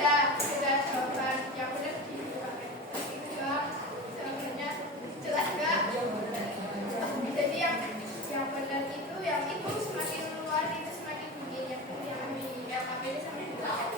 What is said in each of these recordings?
beda jawaban yang benar itu jawabannya jelas enggak? Jadi yang benar itu semakin luar itu semakin tinggi yang di LKPD sama bulan.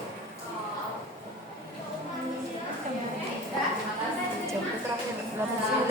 Jawab terakhir 89.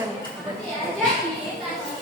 Jadi tadi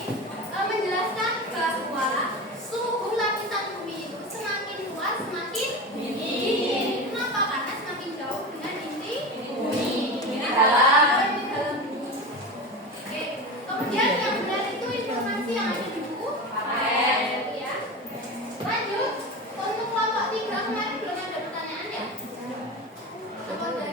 menjelaskan bahwa suhu lapisan bumi itu semakin luas semakin dingin. Kenapa? Karena semakin jauh dengan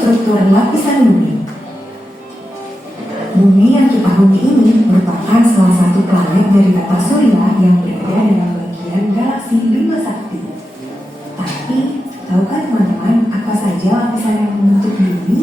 struktur lapisan bumi. Bumi yang kita huni ini merupakan salah satu planet dari tata surya yang berada dalam bagian galaksi Bima Sakti. Tapi, tahukah teman-teman apa saja lapisan yang membentuk bumi?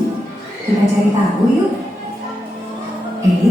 Kita cari tahu yuk.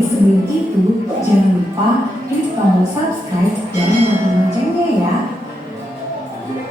Sebelum itu, jangan lupa klik tombol subscribe dan nyalakan loncengnya ya.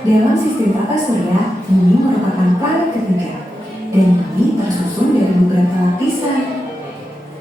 Dalam sistem tata surya, bumi merupakan planet ketiga, dan bumi tersusun dari beberapa lapisan.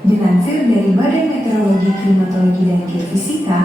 Dilansir dari Badan Meteorologi, Klimatologi, dan Geofisika,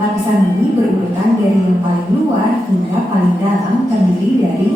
lapisan bumi berurutan dari yang paling luar hingga paling dalam terdiri dari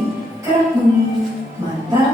kerak bumi, mantel,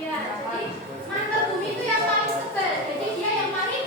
Iya, jadi mantel bumi itu yang paling tebal. Jadi dia yang paling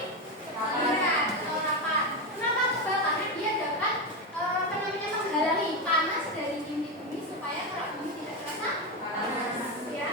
berat atau rapat. Kenapa tebal? Karena dia dapat menghalangi panas dari inti bumi supaya kerak bumi tidak terasa panas. Ya.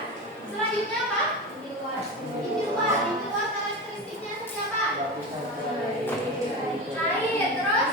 Selanjutnya apa? Inti luar. Inti luar karakteristiknya seperti apa? Air, terus?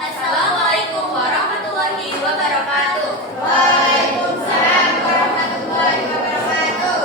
Assalamualaikum warahmatullahi wabarakatuh. Waalaikumsalam warahmatullahi wabarakatuh.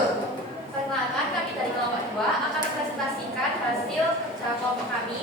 Perkenalkan, kami dari kelompok 2 akan mempresentasikan hasil kerja kelompok kami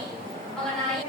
mengenai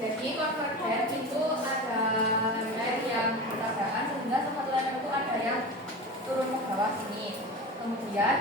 jadi konvergen itu ada layar yang bertabrakan sehingga satu layar itu ada yang turun ke bawah sini. Kemudian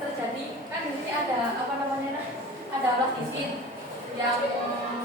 terjadi kan di sini ada apa namanya ada lastisin yang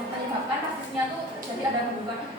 menyebabkan lastisnya tuh jadi ada bentukan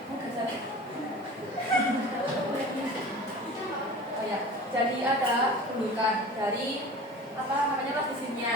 oh ya jadi ada bentukan dari apa namanya lastisinnya.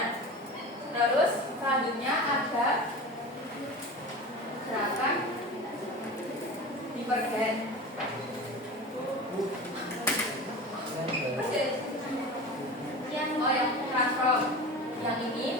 Terus selanjutnya ada gerakan divergen. Yang transform yang ini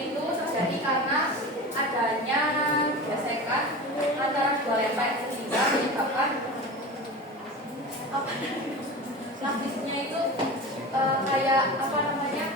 itu terjadi karena adanya gesekan antara dua lempeng sehingga menyebabkan apa lastisnya itu kayak apa namanya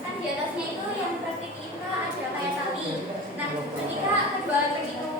kan di atasnya itu yang praktik kita ada kayak tali. Nah, ketika kedua lempeng itu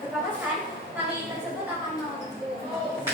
berpapasan, tali tersebut akan membentuk.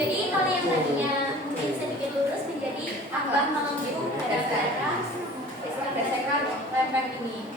Jadi kalau yang tadinya mungkin sedikit lurus menjadi tambah melengkung gara-gara gesekan lempeng ini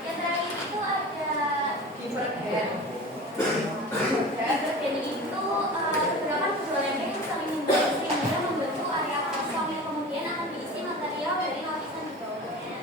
yang terakhir itu ada divergen. jadi itu pergerakan kedua lempeng itu saling membentuk sehingga membentuk area kosong yang kemudian akan diisi material dari lapisan di bawahnya.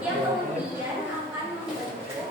Yang kemudian akan membentuk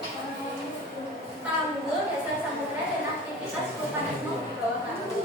tanggul dasar samudera dan aktivitas vulkanisme di bawah kami.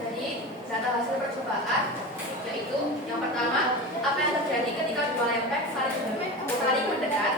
Jadi data hasil percobaan yaitu yang pertama apa yang terjadi ketika dua lempeng saling mendekat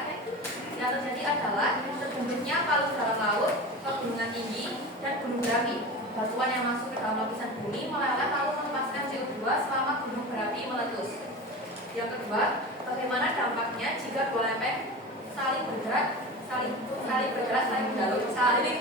Yang kedua, bagaimana dampaknya jika dua lempeng saling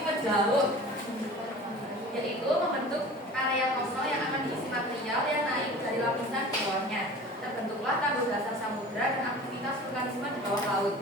menjalur, yaitu membentuk area kosong yang akan diisi material yang naik dari lapisan di bawahnya. Terbentuklah tanggul dasar samudra dan aktivitas vulkanisme di bawah laut.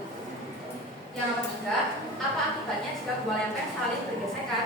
Yang nomor tiga, apa akibatnya jika dua lempeng saling bergesekan?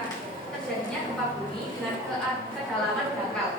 Terjadinya gempa bumi dengan kedalaman dangkal.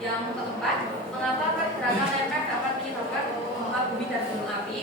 Yang keempat, mengapa pergerakan lempeng dapat menyebabkan gempa bumi dan gunung api?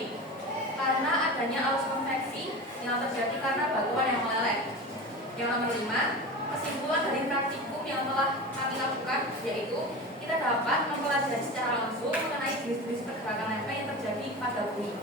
Karena adanya arus konveksi yang terjadi karena batuan yang meleleh. Yang nomor lima, kesimpulan dari praktikum yang telah kami lakukan yaitu kita dapat mempelajari secara langsung mengenai jenis-jenis pergerakan lempeng yang terjadi pada bumi.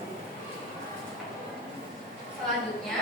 Selanjutnya,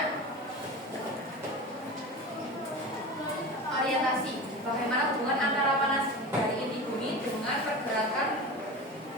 orientasi. Bagaimana hubungan antara panas dari inti bumi dengan pergerakan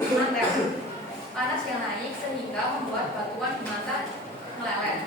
mantel. Panas yang naik sehingga membuat batuan di mata meleleh.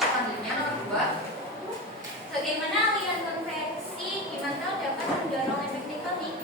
Selanjutnya nomor 2. Bagaimana aliran konveksi di mantel dapat mendorong efek tektonik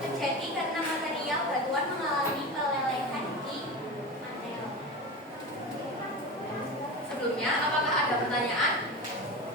terjadi karena material batuan mengalami pelelehan di mantel. Sebelumnya, apakah ada pertanyaan?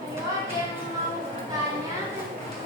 Ayo, ada yang mau bertanya,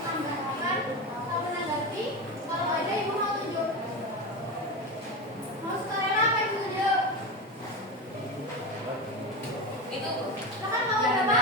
tambahkan, atau menanggapi? Kalau ada, ibu mau tunjuk. Mau sukarela apa ibu tunjuk? Itu Silahkan mau berapa?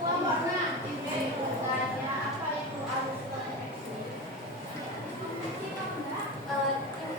Kelompok 6. Ibu bertanya apa itu arus konveksi?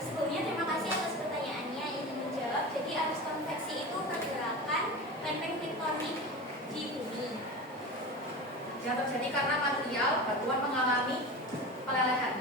Sebelumnya terima kasih atas pertanyaannya. Izin menjawab. Jadi arus konveksi itu pergerakan lempeng tektonik di bumi. yang terjadi karena material batuan mengalami pelelehan.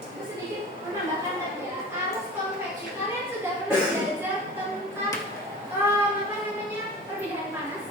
Itu sedikit menambahkan tadi ya, arus konveksi. Kalian sudah pernah belajar tentang apa namanya perpindahan panas?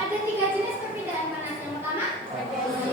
Ada 3 jenis perpindahan panas. Yang pertama, radiasi,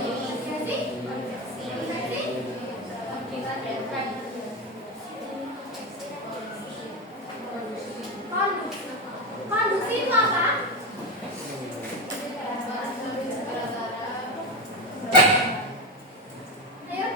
konveksi. Konduksi itu apa? Ayo.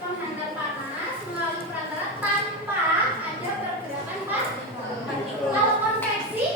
Menghantar panas melalui perantara tanpa ada pergerakan partikel. Kalau konveksi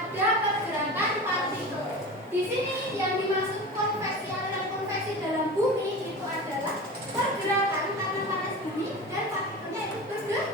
ada pergerakan partikel. Di sini yang dimaksud konveksi, aliran konveksi dalam bumi itu adalah pergerakan karena panas bumi dan partikelnya itu bergerak.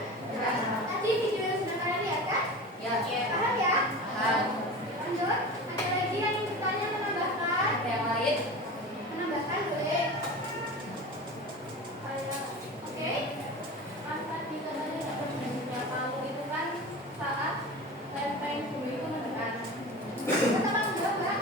Tadi video yang sudah kalian lihat kan? Ya, Paham ya? paham. Lanjut. Ada lagi yang ingin bertanya, menambahkan? Ada yang lain? Menambahkan boleh. Oke. Kan tadi katanya dapat mendengar palu itu kan saat lempeng bumi itu mendekat. Kata Bang jawab, Mbak.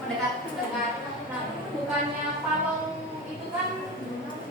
Mendekat. Nah, bukannya palung itu kan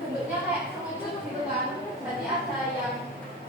bentuknya kayak pengecut gitu kan? Berarti ada yang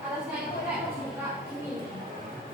atasnya itu kayak membuka gini.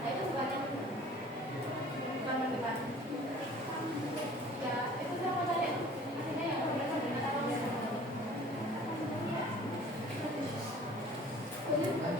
Nah, itu bukan mendekat. Ya, itu saya mau tanya. Artinya yang benar mendekat apa enggak? Boleh buat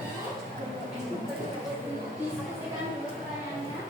diskusikan dulu pertanyaannya.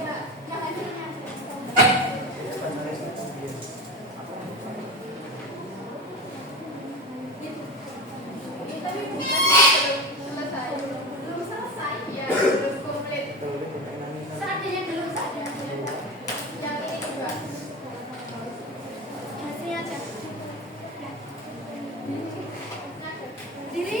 Berdiri.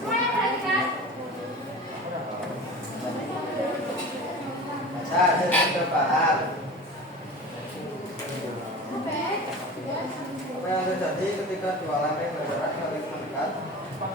Semuanya perhatikan. Saya sudah paham. Apa yang terjadi ketika dua lempeng bergerak saling mendekat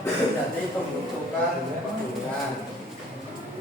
terjadi pembentukan hubungan.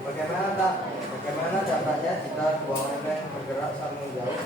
Bagaimana dampaknya jika dua lempeng bergerak saling menjauh?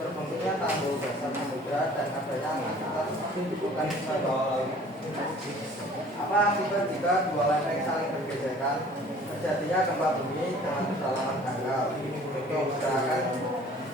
Terbentuknya tanggul dasar samudra dan adanya angkatan bukan sebab. Apa akibat jika dua lempeng saling bergesekan? Terjadinya gempa bumi dengan kedalaman dangkal. Untuk gerakan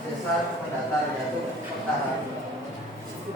sesar mendatar yaitu bertahan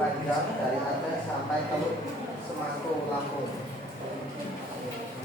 panjang dari Aceh sampai Teluk Semangku, Lampung.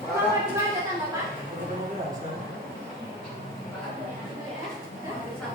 Kalau berdua ada tanggapan?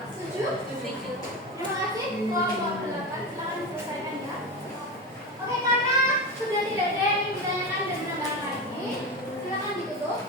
Setuju? Setuju. Terima kasih. Kelompok 8 silakan diselesaikan ya. Oke, karena sudah tidak ada yang ingin ditanyakan dan menambahkan lagi, silakan ditutup.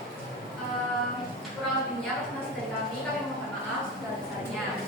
Kurang lebihnya presentasi dari kami mohon maaf sebesar-besarnya.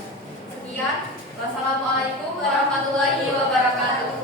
Sekian, wassalamualaikum warahmatullahi wabarakatuh.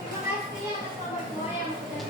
Terima kasih atas kelompok 2 yang sudah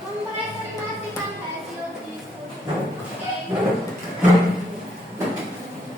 mempresentasikan hasil diskusi. Oke.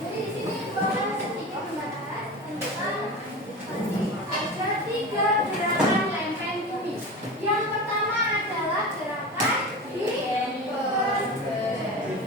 Jadi di sini boleh sedikit membahas tentang ada 3 gerakan lempeng bumi. Yang pertama adalah gerakan divergen.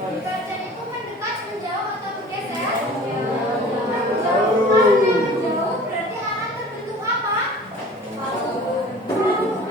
Divergen itu mendekat, menjauh atau bergeser? Menjauh. Karena menjauh berarti akan terbentuk apa?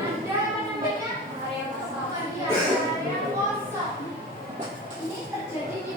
Ada apa namanya? Area kosong. Ini terjadi di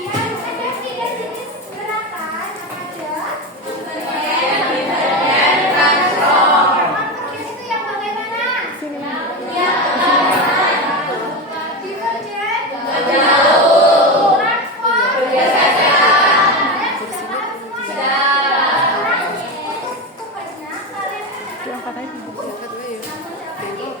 Diangkat aja. Namun siapa yang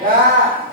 Ya.